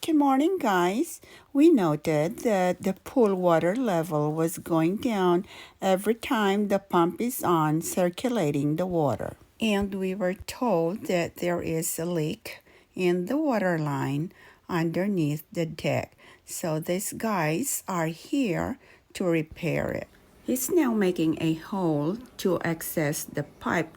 Good morning, guys. We noted that the pool water level was going down every time the pump is on circulating the water. And we were told that there is a leak in the water line underneath the deck. So these guys are here to repair it. He's now making a hole to access the pipe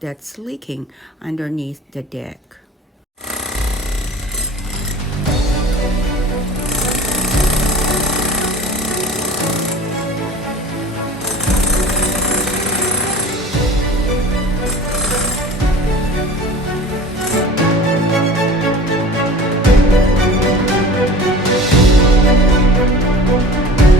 that's leaking underneath the deck.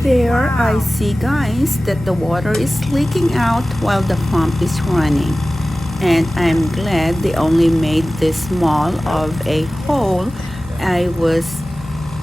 There I see, guys, that the water is leaking out while the pump is running. And I'm glad they only made this small of a hole. I was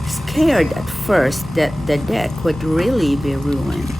scared at first that the deck would really be ruined.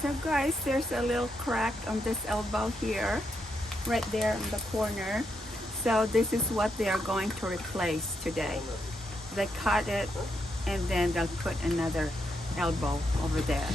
So guys, there's a little crack on this elbow here, right there in the corner. So this is what they are going to replace today. They cut it and then they'll put another elbow over there.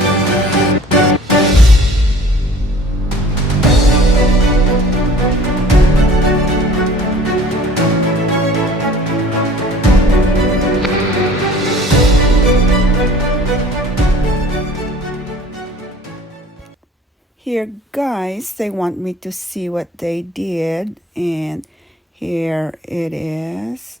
Here, guys, they want me to see what they did, and here it is.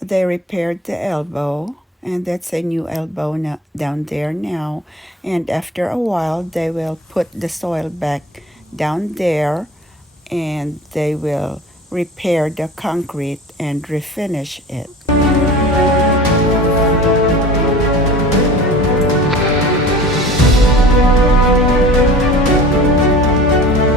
They repaired the elbow, and that's a new elbow down there now. And after a while, they will put the soil back down there, and they will repair the concrete and refinish it.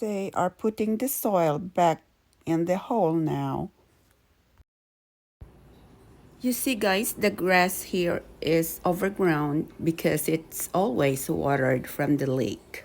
They are putting the soil back in the hole now. You see, guys, the grass here is overgrown because it's always watered from the lake.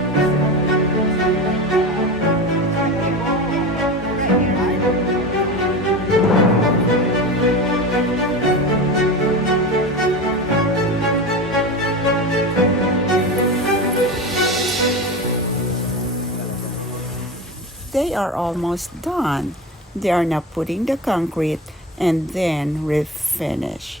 they are almost done. They are now putting the concrete and then refinish.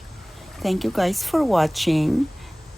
Thank you guys for watching.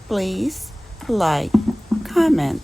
Please like, comment,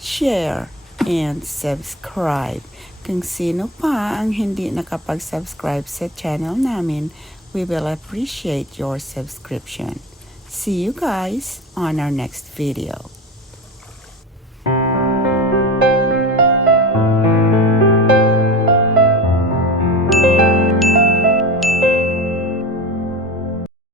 share, and subscribe. Kung sino pa ang hindi nakapag-subscribe sa channel namin, we will appreciate your subscription. See you guys on our next video.